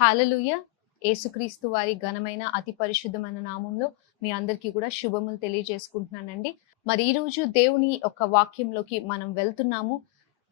హల్లెలూయా! యేసుక్రీస్తు వారి ఘనమైన అతి పరిశుద్ధమైన నామంలో మీ అందరికీ కూడా శుభములు తెలియజేసుకుంటున్నానండి. మరి ఈరోజు దేవుని యొక్క వాక్యంలోకి మనం వెళ్తున్నాము.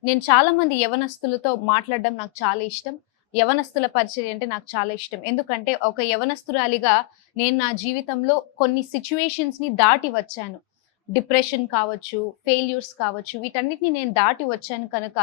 నేను చాలామంది యవనస్తులతో మాట్లాడడం నాకు చాలా ఇష్టం. యవనస్తుల పరిచర్య అంటే నాకు చాలా ఇష్టం. ఎందుకంటే ఒక యవనస్తురాలిగా నేను నా జీవితంలో కొన్ని సిట్యుయేషన్స్‌ని దాటి వచ్చాను. డిప్రెషన్ కావచ్చు, ఫెయిల్యూర్స్ కావచ్చు, వీటన్నిటిని నేను దాటి వచ్చాను కనుక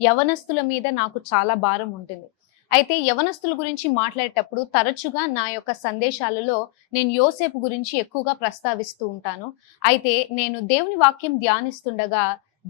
యవనస్తుల మీద నాకు చాలా భారం ఉంటుంది. అయితే యవనస్తుల గురించి మాట్లాడేటప్పుడు తరచుగా నా యొక్క సందేశాలలో నేను యోసేపు గురించి ఎక్కువగా ప్రస్తావిస్తూ ఉంటాను. అయితే నేను దేవుని వాక్యం ధ్యానిస్తుండగా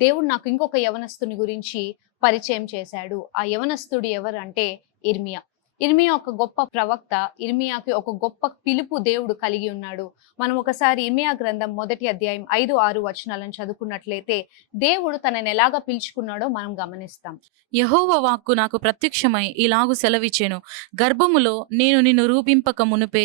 దేవుడు నాకు ఇంకొక యవనస్తుని గురించి పరిచయం చేశాడు. ఆ యవనస్తుడు ఎవరంటే ఇర్మియా. ఇర్మియా ఒక గొప్ప ప్రవక్త. ఇర్మియాకి ఒక గొప్ప పిలుపు దేవుడు కలిగి ఉన్నాడు. మనం ఒకసారి ఇర్మియా గ్రంథం 1 అధ్యాయం 5, 6 వచనాలను చదువుకున్నట్లయితే దేవుడు తనని ఎలాగా పిలుచుకున్నాడో మనం గమనిస్తాం. యెహోవా వాక్కు నాకు ప్రత్యక్షమై ఇలాగు సెలవిచ్చెను. గర్భములో నేను నిన్ను రూపింపక మునుపే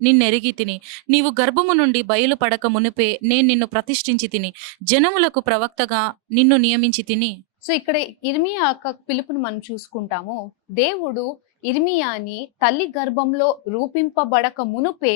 నిన్నెరిగి తిని, నీవు గర్భము నుండి బయలుపడక మునుపే నేను నిన్ను ప్రతిష్ఠించి తిని, జనములకు ప్రవక్తగా నిన్ను నియమించి తిని. సో ఇక్కడ ఇర్మియా యొక్క పిలుపుని మనం చూసుకుంటాము. దేవుడు ఇర్మియాని తల్లి గర్భంలో రూపింపబడక మునుపే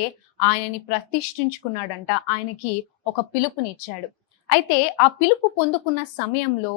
ఆయనని ప్రతిష్ఠించుకున్నాడంట. ఆయనకి ఒక పిలుపునిచ్చాడు. అయితే ఆ పిలుపు పొందుకున్న సమయంలో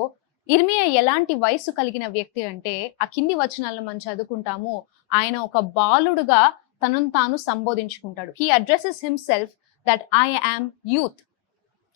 ఇర్మియా ఎలాంటి వయసు కలిగిన వ్యక్తి అంటే, ఆ కింది వచనాల్లో మనం చదువుకుంటాము, ఆయన ఒక బాలుడుగా తనను తాను సంబోధించుకుంటాడు. He addresses himself that I am youth.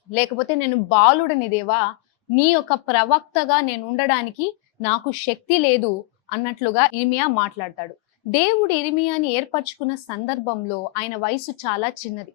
లేకపోతే నేను బాలుడని దేవా, నీ యొక్క ప్రవక్తగా నేను ఉండడానికి నాకు శక్తి లేదు అన్నట్లుగా ఇర్మియా మాట్లాడతాడు. దేవుడు ఇర్మియాని ఏర్పరచుకున్న సందర్భంలో ఆయన వయసు చాలా చిన్నది.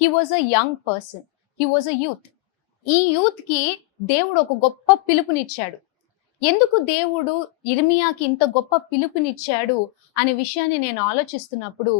He was a young person. He was a youth. ఈ యూత్ కి దేవుడు ఒక గొప్ప పిలుపునిచ్చాడు. ఎందుకు దేవుడు ఇర్మియాకి ఇంత గొప్ప పిలుపునిచ్చాడు అనే విషయాన్ని నేను ఆలోచిస్తున్నప్పుడు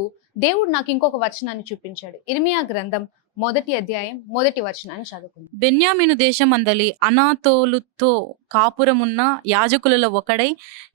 దేవుడు నాకు ఇంకొక వచనాన్ని చూపించాడు. ఇర్మియా గ్రంథం 1 అధ్యాయం 1 వచనాన్ని చదువుకుందాం. బెన్యామీను దేశమందలి అనాతోలుతో కాపురమున్న యాజకులలో ఒకడై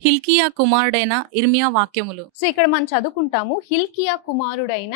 హిల్కియా కుమారుడైన ఇర్మియా వాక్యములు. సో ఇక్కడ మనం చదువుకుంటాము, హిల్కియా కుమారుడైన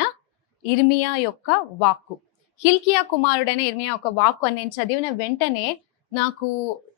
ఇర్మియా యొక్క వాక్కు. హిల్కియా కుమారుడైన ఇర్మియా యొక్క వాక్కు అని నేను చదివిన వెంటనే నాకు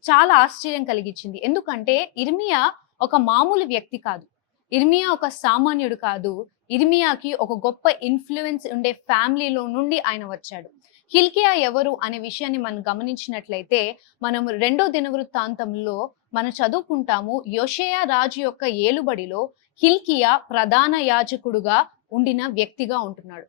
చాలా ఆశ్చర్యం కలిగించింది. ఎందుకంటే ఇర్మియా ఒక మామూలు వ్యక్తి కాదు. ఇర్మియా ఒక సామాన్యుడు కాదు. ఇర్మియాకి ఒక గొప్ప ఇన్ఫ్లుయెన్స్ ఉండే ఫ్యామిలీలో నుండి ఆయన వచ్చాడు. హిల్కియా ఎవరు అనే విషయాన్ని మనం గమనించినట్లయితే మనం 2వ దినవృత్తాంతంలో మనం చదువుకుంటాము, యోషేయా రాజు యొక్క ఏలుబడిలో హిల్కియా ప్రధాన యాజకుడుగా ఉండిన వ్యక్తిగా ఉంటున్నాడు.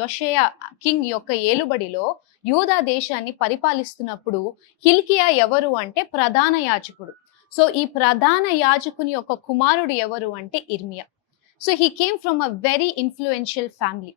యోషేయా కింగ్ యొక్క ఏలుబడిలో యూదా దేశాన్ని పరిపాలిస్తున్నప్పుడు హిల్కియా ఎవరు అంటే ప్రధాన యాజకుడు. సో ఈ ప్రధాన యాజకుని యొక్క కుమారుడు ఎవరు అంటే ఇర్మియా. So he came from a very influential family.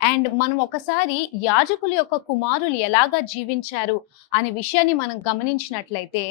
And మనం ఒకసారి యాజకుల యొక్క కుమారులు ఎలాగా జీవించారు అనే విషయాన్ని మనం గమనించినట్లయితే,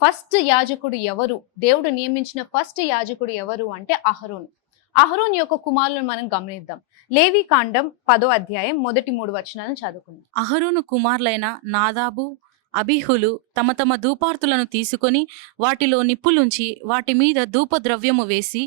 ఫస్ట్ యాజకుడు ఎవరు, దేవుడు నియమించిన ఫస్ట్ యాజకుడు ఎవరు అంటే అహరోను. అహరోన్ యొక్క కుమారులను మనం గమనిద్దాం. లేవి కాండం 10వ అధ్యాయం 1-3 వచనాలను చదువుకుందాం. అహరోను కుమారులైన నాదాబు, అబీహులు తమ తమ ధూపార్తులను తీసుకొని వాటిలో నిప్పులుంచి వాటి మీద ధూపద్రవ్యము వేసి,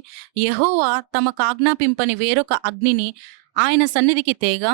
యెహోవా తమకాజ్ఞాపింపని వేరొక అగ్నిని ఆయన సన్నిధికి తేగా,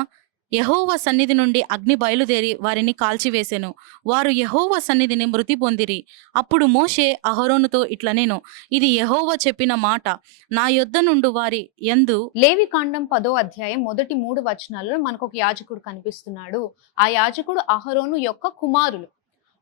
యెహోవా సన్నిధి నుండి అగ్ని బయలుదేరి వారిని కాల్చివేసెను. వారు యెహోవా సన్నిధిని మృతి పొందిరి. అప్పుడు మోషే అహరోనుతో ఇట్లనెను, ఇది యెహోవా చెప్పిన మాట, నా యొద్ద నుండు వారి యందు. లేవి కాండం 10వ అధ్యాయం 1-3 వచనాలలో మనకు ఒక యాజకుడు కనిపిస్తున్నాడు. ఆ యాజకుడు అహరోను యొక్క కుమారులు.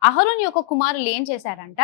అహరోను యొక్క కుమారులు ఏం చేశారంట,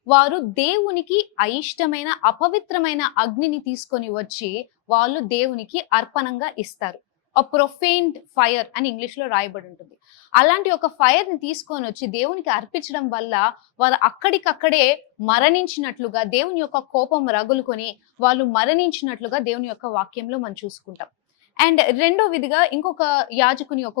వారు దేవునికి అయిష్టమైన అపవిత్రమైన అగ్నిని తీసుకొని వచ్చి వాళ్ళు దేవునికి అర్పణంగా ఇస్తారు. అ ప్రొఫేన్డ్ ఫైర్ అని ఇంగ్లీష్ లో రాయబడి ఉంటుంది. అలాంటి ఒక ఫైర్ ని తీసుకొని వచ్చి దేవునికి అర్పించడం వల్ల వారు అక్కడికక్కడే మరణించినట్లుగా, దేవుని యొక్క కోపం రగులుకొని వాళ్ళు మరణించినట్లుగా దేవుని యొక్క వాక్యంలో మనం చూసుకుంటాం. అండ్ రెండో విధిగా ఇంకొక యాజకుని యొక్క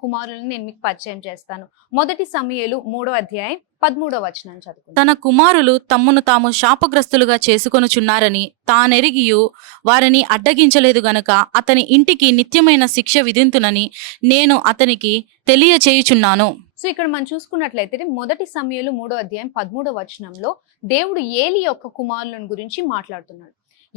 కుమారులను నేను మీకు పరిచయం చేస్తాను. 1 సమూయేలు 3వ అధ్యాయం 13వ వచనం చదువుకుందాం. తన కుమారులు తమ్మును తాము శాపగ్రస్తులుగా చేసుకొనుచున్నారని తానెరిగియు వారిని అడ్డగించలేదు గనుక అతని ఇంటికి నిత్యమైన శిక్ష విధింతునని నేను అతనికి తెలియచేయుచున్నాను. సో ఇక్కడ మనం చూసుకున్నట్లయితే 1 సమూయేలు 3వ అధ్యాయం 13వ వచనంలో దేవుడు ఏలి యొక్క కుమారులను గురించి మాట్లాడుతున్నాడు.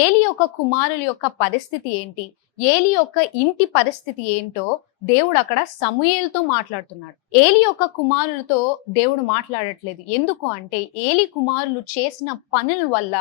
ఏలి యొక్క కుమారుల యొక్క పరిస్థితి ఏంటి, ఏలి యొక్క ఇంటి పరిస్థితి ఏంటో దేవుడు అక్కడ సమూయేలుతో మాట్లాడుతున్నాడు. ఏలి యొక్క కుమారులతో దేవుడు మాట్లాడట్లేదు. ఎందుకు అంటే ఏలి కుమారులు చేసిన పనుల వల్ల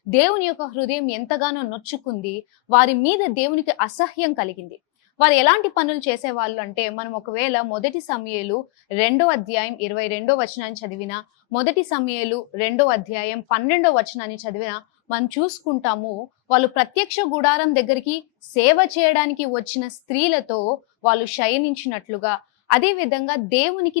దేవుని యొక్క హృదయం ఎంతగానో నొచ్చుకుంది, వారి మీద దేవునికి అసహ్యం కలిగింది. వారు ఎలాంటి పనులు చేసేవాళ్ళు అంటే, మనం ఒకవేళ మొదటి సమూయేలు 2వ అధ్యాయం 22వ వచనాన్ని చదివినా, మొదటి సమూయేలు 2వ అధ్యాయం 12వ వచనాన్ని చదివినా మనం చూసుకుంటాము. వాళ్ళు ప్రత్యక్ష గుడారం దగ్గరికి సేవ చేయడానికి వచ్చిన స్త్రీలతో వాళ్ళు శయనించినట్లుగా, అదే విధంగా దేవునికి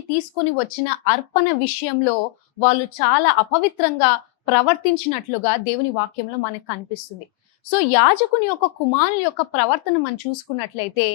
తీసుకొని వచ్చిన అర్పణ విషయంలో వాళ్ళు చాలా అపవిత్రంగా ప్రవర్తించినట్లుగా దేవుని వాక్యంలో మనకు కనిపిస్తుంది. సో యాజకుని యొక్క కుమారుల యొక్క ప్రవర్తన మనం చూసుకున్నట్లయితే,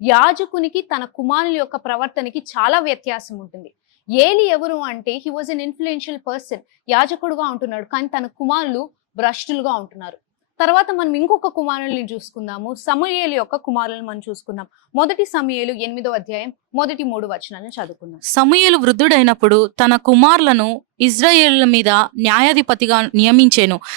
యాజకునికి తన కుమారుల యొక్క ప్రవర్తనకి చాలా వ్యత్యాసం ఉంటుంది. ఏలి ఎవరు అంటే, he was an influential person, యాజకుడుగా ఉంటున్నాడు, కానీ తన కుమారులు భ్రష్టులుగా ఉంటున్నారు. తర్వాత మనం ఇంకొక కుమారుల్ని చూసుకుందాము, సమూయేలు యొక్క కుమారులను మనం చూసుకుందాం. మొదటి సమూయేలు 8వ అధ్యాయం మొదటి 3 వచనాలను చదువుకుందాం. సమూయేలు వృద్ధుడైనప్పుడు తన కుమారులను ఇజ్రాయేలుల మీద న్యాయాధిపతిగా నియమించెను.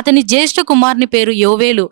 అతని జ్యేష్ఠ కుమారుని పేరు యోవేలు,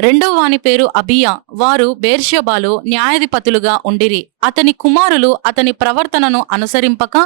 రెండవ వాని పేరు అబియా. వారు బేర్షెబాలో న్యాయాధిపతులుగా ఉండిరి. అతని కుమారులు అతని ప్రవర్తనను అనుసరింపక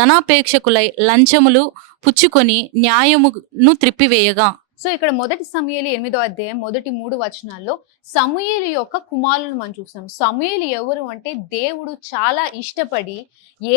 ధనాపేక్షకులై లంచములు పుచ్చుకొని న్యాయమును త్రిప్పివేయగా. సో ఇక్కడ మొదటి సమూయేలు 8వ అధ్యాయం మొదటి 3 వచనాల్లో సమూయేలు యొక్క కుమారులను మనం చూస్తాం. సమూయేలు ఎవరు అంటే, దేవుడు చాలా ఇష్టపడి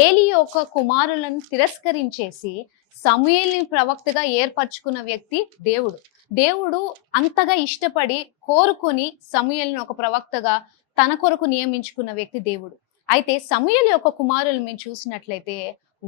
ఏలి యొక్క కుమారులను తిరస్కరించేసి సమూయేలుని ప్రవక్తగా ఏర్పరచుకున్న వ్యక్తి దేవుడు. దేవుడు అంతగా ఇష్టపడి కోరుకొని సమూయేలుని ఒక ప్రవక్తగా తన కొరకు నియమించుకున్న వ్యక్తి దేవుడు. అయితే సమూయేలు యొక్క కుమారులు మేము చూసినట్లయితే,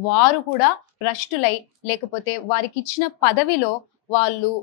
వారు కూడా భ్రష్టులై, లేకపోతే వారికి ఇచ్చిన పదవిలో వాళ్ళు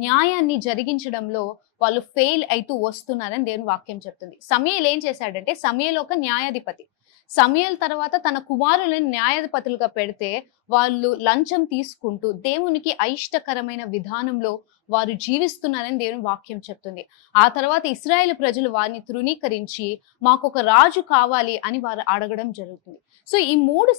న్యాయాన్ని జరిగించడంలో వాళ్ళు ఫెయిల్ అవుతూ వస్తున్నారని దేవుని వాక్యం చెప్తుంది. సమూయేలు ఏం చేశాడంటే, సమూయేలు ఒక న్యాయాధిపతి. సమూయేలు తర్వాత తన కుమారులను న్యాయాధిపతులుగా పెడితే వాళ్ళు లంచం తీసుకుంటూ దేవునికి అయిష్టకరమైన విధానంలో వారు జీవిస్తున్నారని దేవుని వాక్యం చెప్తుంది. ఆ తర్వాత ఇశ్రాయేలు ప్రజలు వారిని తృణీకరించి మాకు ఒక రాజు కావాలి అని వారు అడగడం జరుగుతుంది. సో ఈ 3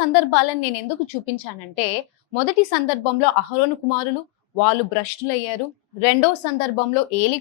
సందర్భాలను నేను ఎందుకు చూపించానంటే, మొదటి సందర్భంలో అహరోను కుమారులు, వాళ్ళు భ్రష్టులయ్యారు. రెండవ సందర్భంలో ఏలి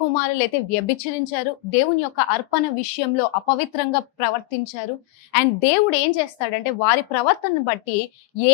కుమారులు అయితే వ్యభిచరించారు, దేవుని యొక్క అర్పణ విషయంలో అపవిత్రంగా ప్రవర్తించారు. అండ్ దేవుడు ఏం చేస్తాడంటే, వారి ప్రవర్తనను బట్టి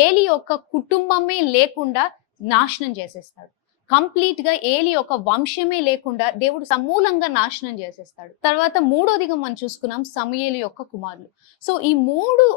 ఏలి యొక్క కుటుంబమే లేకుండా నాశనం చేసేస్తాడు. కంప్లీట్ గా ఏలి యొక్క వంశమే లేకుండా దేవుడు సమూలంగా నాశనం చేసేస్తాడు. తర్వాత మూడోదిగా మనం చూసుకున్నాం సమూయేలు యొక్క కుమారులు. సో ఈ 3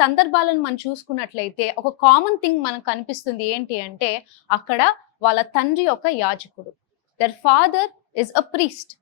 సందర్భాలను మనం చూసుకున్నట్లయితే ఒక కామన్ థింగ్ మనకు కనిపిస్తుంది. ఏంటి అంటే, అక్కడ వాళ్ళ తండ్రి యొక్క యాజకుడు, their father is a priest.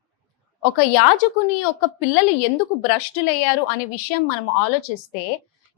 ఒక యాజకుని యొక్క పిల్లలు ఎందుకు భ్రష్టులయ్యారు అనే విషయం మనం ఆలోచిస్తే,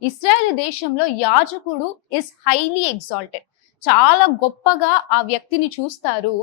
ఇశ్రాయేలు దేశంలో యాజకుడు ఇస్ హైలీ ఎగ్జాల్టెడ్, చాలా గొప్పగా ఆ వ్యక్తిని చూస్తారు.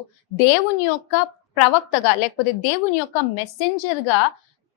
దేవుని యొక్క ప్రవక్తగా లేకపోతే దేవుని యొక్క మెసెంజర్ గా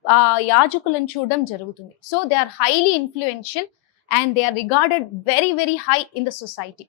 ఆ యాజకులను చూడడం జరుగుతుంది. So they are highly influential and they are regarded very very high in the society.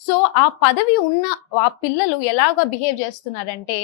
So ఆ పదవి ఉన్న ఆ పిల్లలు ఎలాగా బిహేవ్ చేస్తున్నారంటే,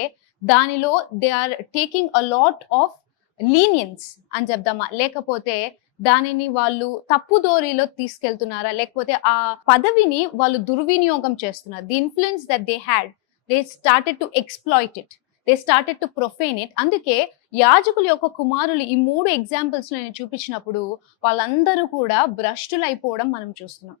దానిలో they are taking a lot of lenience అని చెప్దామా, లేకపోతే దానిని వాళ్ళు తప్పుదోరిలో తీసుకెళ్తున్నారా, లేకపోతే ఆ పదవిని వాళ్ళు దుర్వినియోగం చేస్తున్నారు. The influence that they had, they started to exploit it, they started to profane it. అందుకే యాజకుల యొక్క కుమారులు ఈ 3 ఎగ్జాంపుల్స్ నేను చూపించినప్పుడు వాళ్ళందరూ కూడా భ్రష్టులు అయిపోవడం మనం చూస్తున్నాం.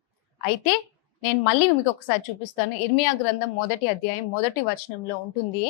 అయితే నేను మళ్ళీ మీకు ఒకసారి చూపిస్తాను. ఇర్మియా గ్రంథం 1వ అధ్యాయం 1వ వచనంలో ఉంటుంది.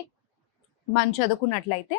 మనం చదువుకున్నట్లయితే,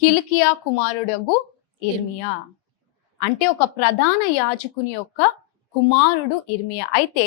హిల్కియా కుమారుడగు ఇర్మియా అంటే ఒక ప్రధాన యాజకుని యొక్క కుమారుడు ఇర్మియా. అయితే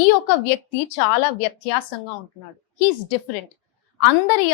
ఈ యొక్క వ్యక్తి చాలా వ్యత్యాసంగా ఉంటున్నాడు. He's different. అందరి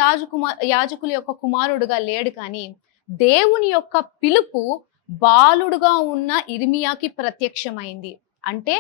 యాజకుల యొక్క కుమారుడుగా లేడు, కానీ దేవుని యొక్క పిలుపు బాలుడుగా ఉన్న ఇర్మియాకి ప్రత్యక్షమైంది. అంటే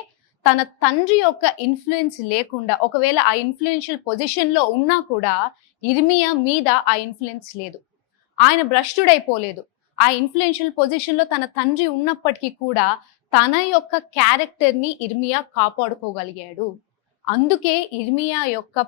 తన తండ్రి యొక్క ఇన్ఫ్లుయెన్స్ లేకుండా, ఒకవేళ ఆ ఇన్ఫ్లుయెన్షియల్ పొజిషన్ లో ఉన్నా కూడా ఇర్మియా మీద ఆ ఇన్ఫ్లుయెన్స్ లేదు. ఆయన భ్రష్టుడైపోలేదు. ఆ ఇన్ఫ్లుయెన్షియల్ పొజిషన్ లో తన తండ్రి ఉన్నప్పటికీ కూడా తన యొక్క క్యారెక్టర్ ని ఇర్మియా కాపాడుకోగలిగాడు. అందుకే ఇర్మియా యొక్క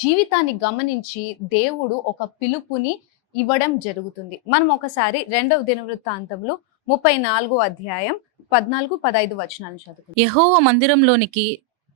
జీవితాన్ని గమనించి దేవుడు ఒక పిలుపుని ఇవ్వడం జరుగుతుంది. మనం ఒకసారి 2వ దినవృత్తాంతంలో 34వ అధ్యాయం 14-15 వచనాలను చదువుకుందాం. యెహోవా మందిరంలోనికి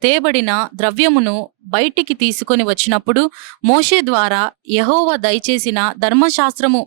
తేబడిన ద్రవ్యమును బయటికి తీసుకొని వచ్చినప్పుడు మోషే ద్వారా యెహోవా దయచేసిన ధర్మశాస్త్రము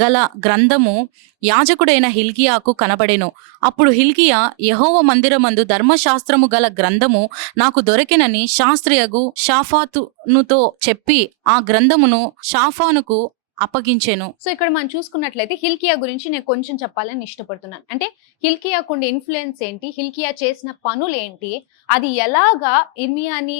గల గ్రంథము యాజకుడైన హిల్కియాకు కనబడెను. అప్పుడు హిల్కియా, యెహోవా మందిరమందు ధర్మశాస్త్రము గల గ్రంథము నాకు దొరికినని శాస్త్రియగు షాఫాతునుతో చెప్పి ఆ గ్రంథమును షాఫానుకు అప్పగించెను. సో ఇక్కడ మనం చూసుకున్నట్లయితే హిల్కియా గురించి నేను కొంచెం చెప్పాలని ఇష్టపడుతున్నాను. అంటే హిల్కియాకు ఉండే ఇన్ఫ్లుయెన్స్ ఏంటి, హిల్కియా చేసిన పనులు ఏంటి, అది ఎలాగా ఇర్మియాని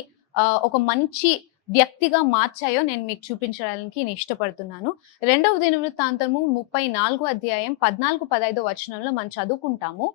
ఒక మంచి వ్యక్తిగా మార్చాయో నేను మీకు చూపించడానికి నేను ఇష్టపడుతున్నాను. 2వ దినవృత్తాంతము 34 అధ్యాయం 14-15 వచనంలో మనం చదువుకుంటాము.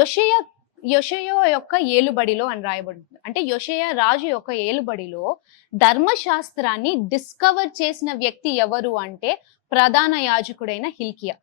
యోషేయ యొక్క ఏలుబడిలో అని రాయబడుతుంది. అంటే యోషేయ రాజు యొక్క ఏలుబడిలో ధర్మశాస్త్రాన్ని డిస్కవర్ చేసిన వ్యక్తి ఎవరు అంటే ప్రధాన యాజకుడైన హిల్కియా.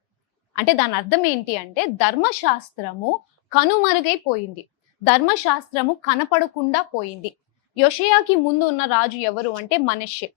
అంటే దాని అర్థం ఏంటి అంటే ధర్మశాస్త్రము కనుమరుగైపోయింది, ధర్మశాస్త్రము కనపడకుండా పోయింది. యోషేయాకి ముందు ఉన్న రాజు ఎవరు అంటే మనష్షే.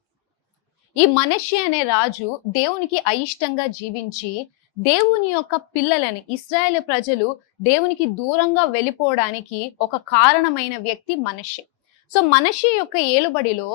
ఈ మనష్షే అనే రాజు దేవునికి అయిష్టంగా జీవించి దేవుని యొక్క పిల్లలని, ఇశ్రాయేలు ప్రజలు దేవునికి దూరంగా వెళ్ళిపోవడానికి ఒక కారణమైన వ్యక్తి మనష్షే. సో మనష్షే యొక్క ఏలుబడిలో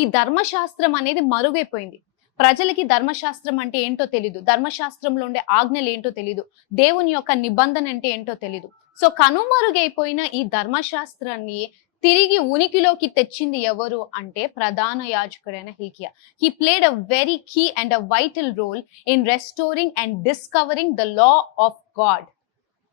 ఈ ధర్మశాస్త్రం అనేది మరుగైపోయింది. ప్రజలకి ధర్మశాస్త్రం అంటే ఏంటో తెలీదు, ధర్మశాస్త్రంలో ఉండే ఆజ్ఞలు ఏంటో తెలీదు, దేవుని యొక్క నిబంధన అంటే ఏంటో తెలీదు. సో కనుమరుగైపోయిన ఈ ధర్మశాస్త్రాన్ని తిరిగి ఉనికిలోకి తెచ్చింది ఎవరు అంటే ప్రధాన యాజకుడైన Hilkiah. He played a very key and a vital role in restoring and discovering the law of God.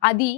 అది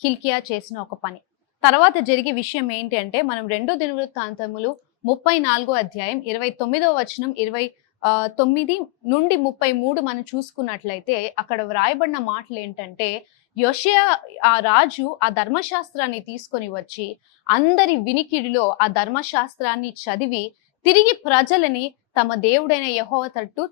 హిల్కియా చేసిన ఒక పని. తర్వాత జరిగే విషయం ఏంటి అంటే మనం 2వ దినవృత్తాంతములు 34 అధ్యాయం 29వ వచనం 29 నుండి 33 మనం చూసుకున్నట్లయితే అక్కడ వ్రాయబడిన మాటలు ఏంటంటే యోషియా ఆ రాజు ఆ ధర్మశాస్త్రాన్ని తీసుకొని వచ్చి అందరి వినికిడిలో ఆ ధర్మశాస్త్రాన్ని చదివి తిరిగి ప్రజలని తమ దేవుడైన యెహోవా తట్టు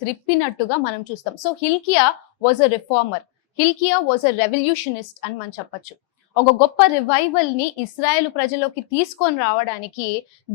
త్రిప్పినట్టుగా మనం చూస్తాం. So Hilkiah was a reformer, Hilkiah was a revolutionist అని మనం చెప్పొచ్చు. ఒక గొప్ప రివైవల్ ని ఇశ్రాయేలు ప్రజలోకి తీసుకొని రావడానికి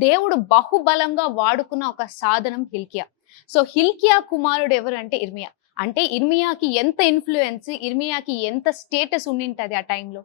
దేవుడు బహుబలంగా వాడుకున్న ఒక సాధనం హిల్కియా. సో హిల్కియా కుమారుడు ఎవరు అంటే ఇర్మియా. అంటే ఇర్మియాకి ఎంత ఇన్ఫ్లుయెన్స్, ఇర్మియాకి ఎంత స్టేటస్ ఉండింటది ఆ టైంలో.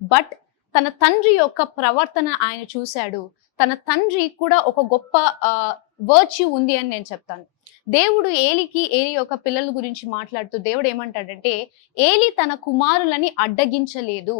బట్ తన తండ్రి యొక్క ప్రవర్తన ఆయన చూశాడు. తన తండ్రి కూడా ఒక గొప్ప వర్చ్యూ ఉంది అని నేను చెప్తాను. దేవుడు ఏలి యొక్క పిల్లల గురించి మాట్లాడుతూ దేవుడు ఏమంటాడంటే ఏలి తన కుమారులని అడ్డగించలేదు,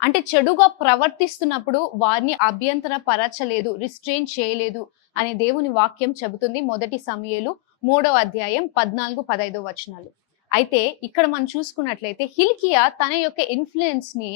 అంటే చెడుగా ప్రవర్తిస్తున్నప్పుడు వారిని అభ్యంతరపరచలేదు, రిస్ట్రెయిన్ చేయలేదు అనే దేవుని వాక్యం చెబుతుంది. 1 సమూయేలు 3వ అధ్యాయం 14-15 వచనాలు. అయితే ఇక్కడ మనం చూసుకున్నట్లయితే హిల్కియా తన యొక్క ఇన్ఫ్లుయెన్స్ ని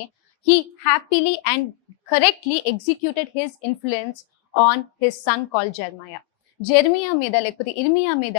he happily and correctly executed his influence on his son called Jeremiah. Jeremiah మీద లేకపోతే ఇర్మియా మీద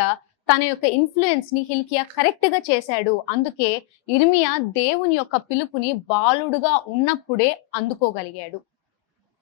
తన యొక్క ఇన్ఫ్లుయెన్స్ ని హిల్కియా కరెక్ట్ గా చేశాడు. అందుకే ఇర్మియా దేవుని యొక్క పిలుపుని బాలుడుగా ఉన్నప్పుడే అందుకోగలిగాడు.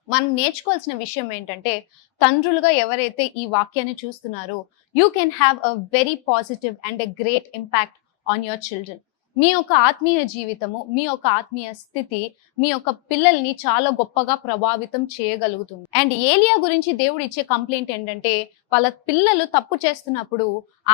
మనం నేర్చుకోవాల్సిన విషయం ఏంటంటే తండ్రులుగా ఎవరైతే ఈ వాక్యాన్ని చూస్తున్నారో you can have a very positive and a great impact on your children. మీ యొక్క ఆత్మీయ జీవితము, మీ యొక్క ఆత్మీయ స్థితి మీ యొక్క పిల్లల్ని చాలా గొప్పగా ప్రభావితం చేయగలుగుతుంది. అండ్ ఏలియా గురించి దేవుడు ఇచ్చే కంప్లైంట్ ఏంటంటే వాళ్ళ పిల్లలు తప్పు చేస్తున్నప్పుడు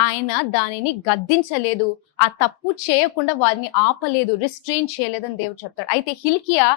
ఆయన దానిని గద్దించలేదు, ఆ తప్పు చేయకుండా వారిని ఆపలేదు, రిస్ట్రెయిన్ చేయలేదని దేవుడు చెప్తాడు. అయితే హిల్కియా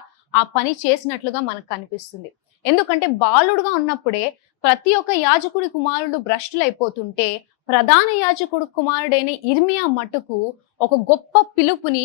ఆ పని చేసినట్లుగా మనకు కనిపిస్తుంది. ఎందుకంటే బాలుడుగా ఉన్నప్పుడే ప్రతి ఒక్క యాజకుడి కుమారుడు భ్రష్టులైపోతుంటే ప్రధాన యాజకుడు కుమారుడైన ఇర్మియా మటుకు ఒక గొప్ప పిలుపుని,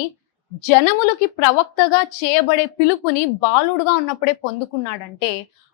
జనములకి ప్రవక్తగా చేయబడే పిలుపుని బాలుడుగా ఉన్నప్పుడే పొందుకున్నాడంటే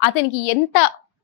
అతనికి ఎంత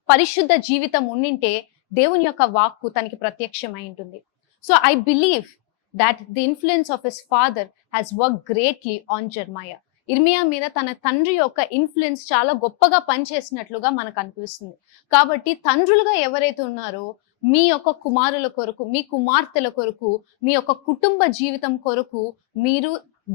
పరిశుద్ధ జీవితం ఉండింటే దేవుని యొక్క వాక్కు తనకి ప్రత్యక్షమై ఉంటుంది. So I believe that the influence of his father has worked greatly on Jeremiah. ఇర్మియా మీద తన తండ్రి యొక్క ఇన్ఫ్లుయెన్స్ చాలా గొప్పగా పనిచేసినట్లుగా మనకు అనిపిస్తుంది. కాబట్టి తండ్రులుగా ఎవరైతే ఉన్నారో మీ యొక్క కుమారుల కొరకు, మీ కుమార్తెల కొరకు, మీ యొక్క కుటుంబ జీవితం కొరకు మీరు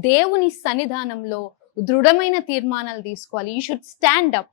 దేవుని సన్నిధానంలో దృఢమైన తీర్మానాలు తీసుకోవాలి. You should stand up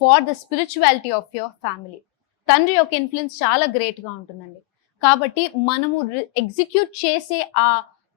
for the spirituality of your family. తండ్రి యొక్క ఇన్ఫ్లుయెన్స్ చాలా గ్రేట్ గా ఉంటుందండి. కాబట్టి మనము ఎగ్జిక్యూట్ చేసే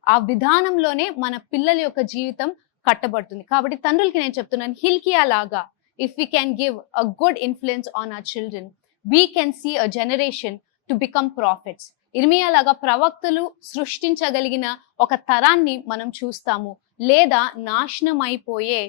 ఆ విధానంలోనే మన పిల్లల యొక్క జీవితం కట్టబడుతుంది. కాబట్టి తండ్రులకి నేను చెప్తున్నాను, హిల్కియా లాగా if we can give a good influence on our children, we can see a generation to become prophets. ఇర్మియా లాగా ప్రవక్తలు సృష్టించగలిగిన ఒక తరాన్ని మనం చూస్తాము, లేదా నాశనం అయిపోయే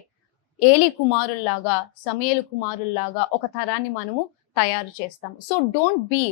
ఏలి కుమారుల్లాగా, సమయలు కుమారుల్లాగా ఒక తరాన్ని మనము తయారు చేస్తాము. So don't be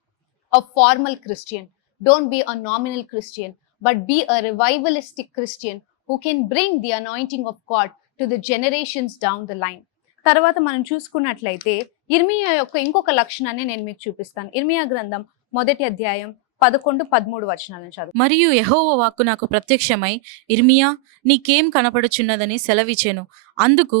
a formal Christian. Don't be a nominal Christian, but be a revivalistic Christian who can bring the anointing of God to the generations down the line. తర్వాత మనం చూసుకున్నట్లయితే ఇర్మియా యొక్క ఇంకొక లక్షణాన్ని నేను మీకు చూపిస్తాను. ఇర్మియా గ్రంథం 1వ అధ్యాయం 11, 13 వచనాలను చదువు. మరియు యెహోవా వాక్కు నాకు ప్రత్యక్షమై, ఇర్మియా, నీకేం కనపడుచున్నదని సెలవిచ్చెను. అందుకు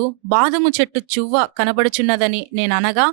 బాదము చెట్టు చువ్వ కనబడుచున్నదని నేననగా,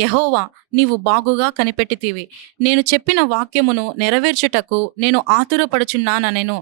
యెహోవా, నీవు బాగుగా కనిపెట్టితివి. నేను చెప్పిన వాక్యమును నెరవేర్చుటకు నేను ఆతురపడుచున్నానెను.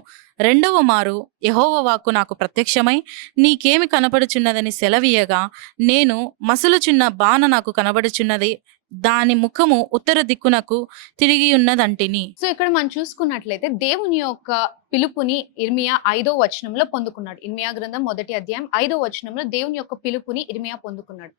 రెండవ మారు యెహోవా వాక్కు నాకు ప్రత్యక్షమై, నీకేమి కనపడుచున్నదని సెలవీయగా, నేను మసలుచున్న బాణ నాకు కనబడుచున్నది, దాని ముఖము ఉత్తర దిక్కునకు తిరిగి ఉన్నదంటిని. సో ఇక్కడ మనం చూసుకున్నట్లయితే దేవుని యొక్క పిలుపుని ఇర్మియా 5వ వచనంలో పొందుకున్నాడు. ఇర్మియా గ్రంథం 1వ అధ్యాయం 5వ వచనంలో దేవుని యొక్క పిలుపుని ఇర్మియా పొందుకున్నాడు.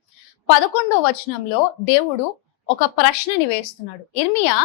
11వ వచనంలో దేవుడు ఒక ప్రశ్నని వేస్తున్నాడు. ఇర్మియా,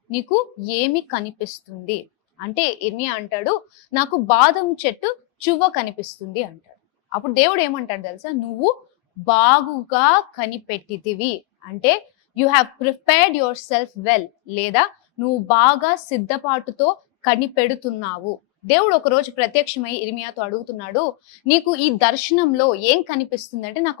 నీకు ఏమి కనిపిస్తుంది అంటే, ఇర్మియా అంటాడు, నాకు బాదం చెట్టు చువ్వ కనిపిస్తుంది అంటాడు. అప్పుడు దేవుడు ఏమంటాడు తెలుసా, నువ్వు బాగుగా కనిపెట్టితివి అంటే you have prepared your self well, లేదా నువ్వు బాగా సిద్ధపాటుతో కనిపెడుతున్నావు. దేవుడు ఒక రోజు ప్రత్యక్షమై ఇర్మియాతో అడుగుతున్నాడు, నీకు ఈ దర్శనంలో ఏం కనిపిస్తుంది అంటే, నాకు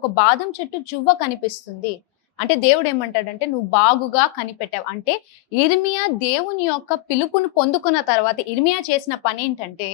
ఒక బాదం చెట్టు చువ్వ కనిపిస్తుంది అంటే దేవుడు ఏమంటాడంటే, నువ్వు బాగుగా కనిపెట్టావు అంటే. ఇర్మియా దేవుని యొక్క పిలుపును పొందుకున్న తర్వాత ఇర్మియా చేసిన పని ఏంటంటే,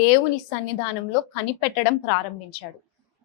దేవుని సన్నిధానంలో కనిపెట్టడం ప్రారంభించాడు.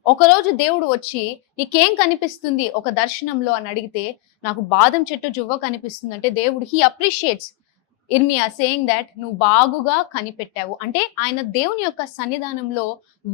ఒకరోజు దేవుడు వచ్చి, నీకేం కనిపిస్తుంది ఒక దర్శనంలో అని అడిగితే, నాకు బాదం చెట్టు జువ్వ కనిపిస్తుంది అంటే, దేవుడు హీ అప్రిషియేట్స్ ఇర్మియా సేయింగ్ దట్ నువ్వు బాగుగా కనిపెట్టావు అంటే. ఆయన దేవుని యొక్క సన్నిధానంలో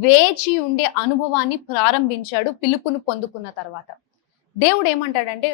వేచి ఉండే అనుభవాన్ని ప్రారంభించాడు పిలుపును పొందుకున్న తర్వాత. దేవుడు ఏమంటాడంటే,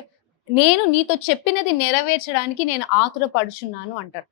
నేను నీతో చెప్పినది నెరవేర్చడానికి నేను ఆతురపడుచున్నాను అంటాడు.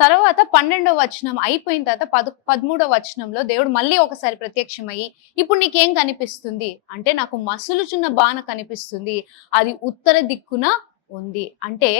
తర్వాత 12వ వచనం అయిపోయిన తర్వాత 13వ వచనంలో దేవుడు మళ్ళీ ఒకసారి ప్రత్యక్షమయ్యి, ఇప్పుడు నీకేం కనిపిస్తుంది అంటే, నాకు మసులుచున్న బాణ కనిపిస్తుంది, అది ఉత్తర దిక్కున ఉంది అంటే.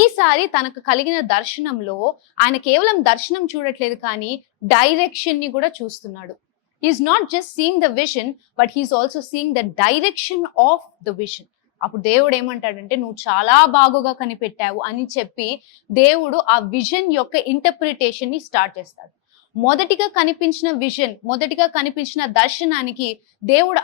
ఈసారి తనకు కలిగిన దర్శనంలో ఆయన కేవలం దర్శనం చూడట్లేదు, కానీ డైరెక్షన్ ని కూడా చూస్తున్నాడు. He's not just seeing the vision, but he's also seeing the direction of the vision. అప్పుడు దేవుడు ఏమంటాడంటే, నువ్వు చాలా బాగుగా కనిపెట్టావు అని చెప్పి దేవుడు ఆ విజన్ యొక్క ఇంటర్ప్రిటేషన్ ని స్టార్ట్ చేస్తాడు. మొదటిగా కనిపించిన విజన్, మొదటిగా కనిపించిన దర్శనానికి దేవుడు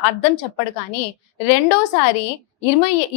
అర్థం చెప్పడు, కానీ రెండోసారి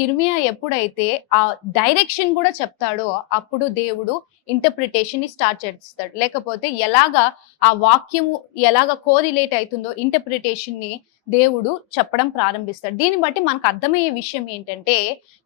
ఇర్మియా ఎప్పుడైతే ఆ డైరెక్షన్ కూడా చెప్తాడో అప్పుడు దేవుడు ఇంటర్ప్రిటేషన్ ని స్టార్ట్ చేస్తాడు. లేకపోతే ఎలాగా ఆ వాక్యము ఎలాగా కోరిలేట్ అవుతుందో ఇంటర్ప్రిటేషన్ ని దేవుడు చెప్పడం ప్రారంభిస్తాడు. దీన్ని బట్టి మనకు అర్థమయ్యే విషయం ఏంటంటే,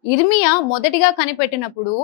ఇర్మియా మొదటిగా కనిపెట్టినప్పుడు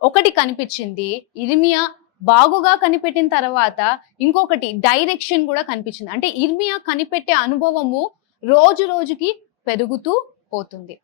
ఒకటి కనిపించింది, ఇర్మియా బాగుగా కనిపెట్టిన తర్వాత ఇంకొకటి డైరెక్షన్ కూడా కనిపించింది. అంటే ఇర్మియా కనిపెట్టే అనుభవము రోజు రోజుకి పెరుగుతూ పోతుంది.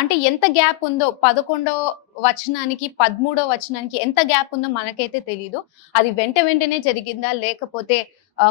అంటే ఎంత గ్యాప్ ఉందో 11వ వచనానికి 13వ వచనానికి ఎంత గ్యాప్ ఉందో మనకైతే తెలియదు. అది వెంటనే జరిగిందా లేకపోతే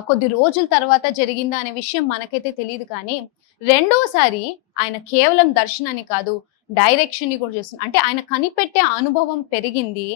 కొద్ది రోజుల తర్వాత జరిగిందా అనే విషయం మనకైతే తెలియదు. కానీ రెండోసారి ఆయన కేవలం దర్శనాన్ని కాదు, డైరెక్షన్ ని కూడా చేస్తుంది. అంటే ఆయన కనిపెట్టే అనుభవం పెరిగింది.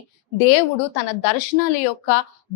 దేవుడు తన దర్శనాల యొక్క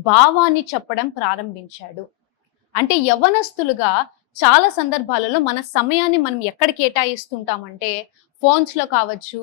భావాన్ని చెప్పడం ప్రారంభించాడు. అంటే యవ్వనస్తులుగా చాలా సందర్భాలలో మన సమయాన్ని మనం ఎక్కడ కేటాయిస్తుంటామంటే, ఫోన్స్ లో కావచ్చు,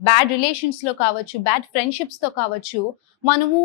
బ్యాడ్ రిలేషన్స్ లో కావచ్చు, బ్యాడ్ ఫ్రెండ్షిప్స్ తో కావచ్చు, మనము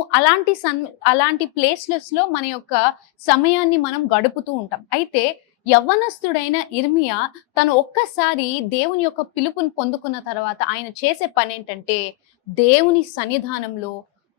అలాంటి ప్లేసెస్ లో మన యొక్క సమయాన్ని మనం గడుపుతూ ఉంటాం. అయితే యవ్వనస్తుడైన ఇర్మియా తను ఒక్కసారి దేవుని యొక్క పిలుపుని పొందుకున్న తర్వాత ఆయన చేసే పని ఏంటంటే, దేవుని సన్నిధానంలో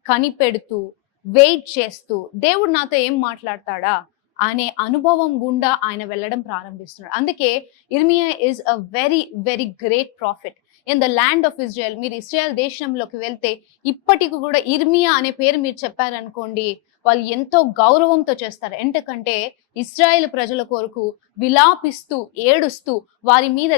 కనిపెడుతూ వెయిట్ చేస్తూ, దేవుడు నాతో ఏం మాట్లాడతాడా అనే అనుభవం గుండా ఆయన వెళ్ళడం ప్రారంభిస్తున్నాడు. అందుకే ఇర్మియా is a very very great profit in the land of Israel. మీరు ఇజ్రాయెల్ దేశంలోకి వెళ్తే ఇప్పటికి కూడా ఇర్మియా అనే పేరు మీరు చెప్పారనుకోండి, వాళ్ళు ఎంతో గౌరవంతో చేస్తారు. ఎందుకంటే ఇశ్రాయేలు ప్రజల కొరకు విలాపిస్తూ ఏడుస్తూ వారి మీద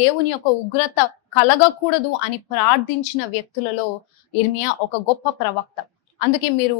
దేవుని యొక్క ఉగ్రత కలగకూడదు అని ప్రార్థించిన వ్యక్తులలో ఇర్మియా ఒక గొప్ప ప్రవక్త. అందుకే మీరు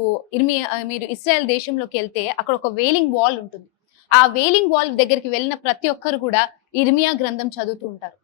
ఇశ్రాయేల్ దేశంలోకి వెళ్తే అక్కడ ఒక వేలింగ్ వాల్ ఉంటుంది. ఆ వేలింగ్ వాల్ దగ్గరికి వెళ్ళిన ప్రతి ఒక్కరు కూడా ఇర్మియా గ్రంథం చదువుతూ ఉంటారు.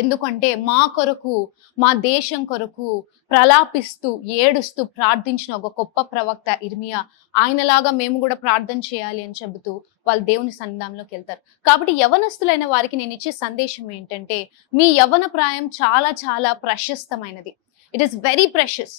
ఎందుకంటే మా కొరకు, మా దేశం కొరకు ప్రలాపిస్తూ, ఏడుస్తూ ప్రార్థించిన ఒక గొప్ప ప్రవక్త ఇర్మియా. ఆయనలాగా మేము కూడా ప్రార్థన చేయాలి అని చెబుతూ వాళ్ళు దేవుని సన్నిధానంలోకి వెళ్తారు. కాబట్టి యవనస్తులైన వారికి నేను ఇచ్చే సందేశం ఏంటంటే, మీ యవ్వన ప్రాయం చాలా చాలా ప్రశస్తమైనది. It is very precious.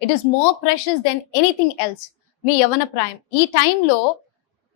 It is more precious than anything else. మీ యవ్వన ప్రాయం ఈ టైంలో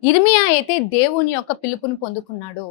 ఇర్మియా అయితే దేవుని యొక్క పిలుపుని పొందుకున్నాడు.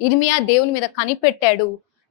ఇర్మియా దేవుని మీద కనిపెట్టాడు.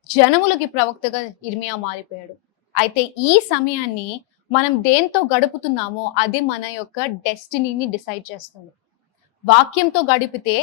జనములకి ప్రవక్తగా ఇర్మియా మారిపోయాడు. అయితే ఈ సమయాన్ని మనం దేంతో గడుపుతున్నామో అది మన యొక్క డెస్టినీని డిసైడ్ చేస్తుంది. వాక్యంతో గడిపితే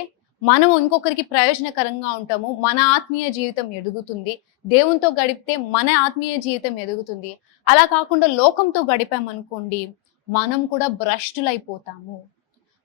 మనం ఇంకొకరికి ప్రయోజనకరంగా ఉంటాము, మన ఆత్మీయ జీవితం ఎదుగుతుంది. దేవునితో గడిపితే మన ఆత్మీయ జీవితం ఎదుగుతుంది. అలా కాకుండా లోకంతో గడిపామనుకోండి, మనం కూడా భ్రష్టులైపోతాము.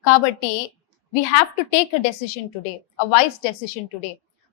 కాబట్టి we have to take a decision today, a wise decision today.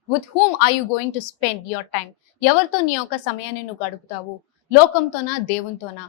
With whom are you going to spend your time? ఎవరితో నీ యొక్క సమయాన్ని నువ్వు గడుపుతావు? లోకంతోనా, దేవునితోనా?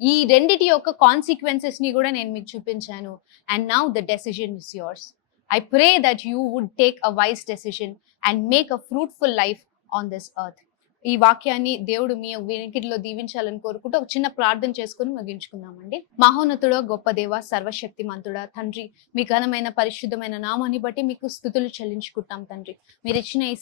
ఈ రెండిటి యొక్క కాన్సిక్వెన్సెస్ ని కూడా నేను మీకు చూపించాను. And now the decision is yours. I pray that you would take a wise decision and make a fruitful life on this earth. ఈ వాక్యాన్ని దేవుడు మీ వినికిడిలో దీవించాలని కోరుకుంటూ ఒక చిన్న ప్రార్థన చేసుకుని ముగించుకుందామండి. మహోన్నతుడ, గొప్ప దేవ, సర్వశక్తిమంతుడా తండ్రి, మీ ఘనమైన పరిశుద్ధమైన నామాన్ని బట్టి మీకు స్తుతులు చెల్లించుకుంటాం తండ్రి. మీరు ఇచ్చిన ఈ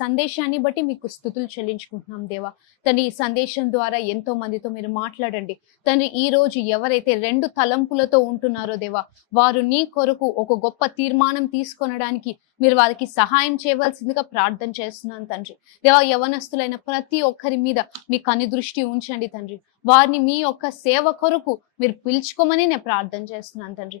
సందేశాన్ని బట్టి మీకు స్తుతులు చెల్లించుకుంటున్నాం దేవా. తండ్రి, ఈ సందేశం ద్వారా ఎంతో మందితో మీరు మాట్లాడండి తండ్రి. ఈ రోజు ఎవరైతే 2 తలంపులతో ఉంటున్నారో దేవా, వారు నీ కొరకు ఒక గొప్ప తీర్మానం తీసుకొనడానికి మీరు వారికి సహాయం చేయవలసిందిగా ప్రార్థన చేస్తున్నాను తండ్రి. దేవా, యవనస్తులైన ప్రతి ఒక్కరి మీద మీ కని దృష్టి ఉంచండి తండ్రి. వారిని మీ యొక్క సేవ కొరకు మీరు పిలుచుకోమని నేను ప్రార్థన చేస్తున్నాను తండ్రి.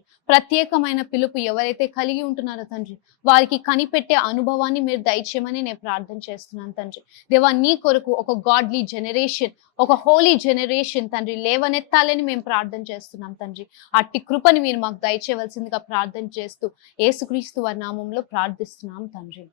ప్రత్యేకమైన పిలుపు ఎవరైతే కలిగి ఉంటున్నారో తండ్రి, వారికి కనిపెట్టే అనుభవాన్ని మీరు దయచేయమని నేను ప్రార్థన చేస్తున్నాను తండ్రి. దేవా, నీ కొరకు ఒక గాడ్లీ జనరేషన్, ఒక హోలీ జనరేషన్ తండ్రి లేవనెత్తాలని మేము ప్రార్థన చేస్తున్నాం తండ్రి. అట్టి కృపని మీరు మాకు దయచేయవలసిందిగా ప్రార్థన చేస్తూ యేసుక్రీస్తు వారి నామంలో ప్రార్థిస్తున్నాం తండ్రి.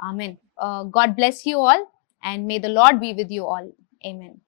Amen. God bless you all and may the Lord be with you all. Amen.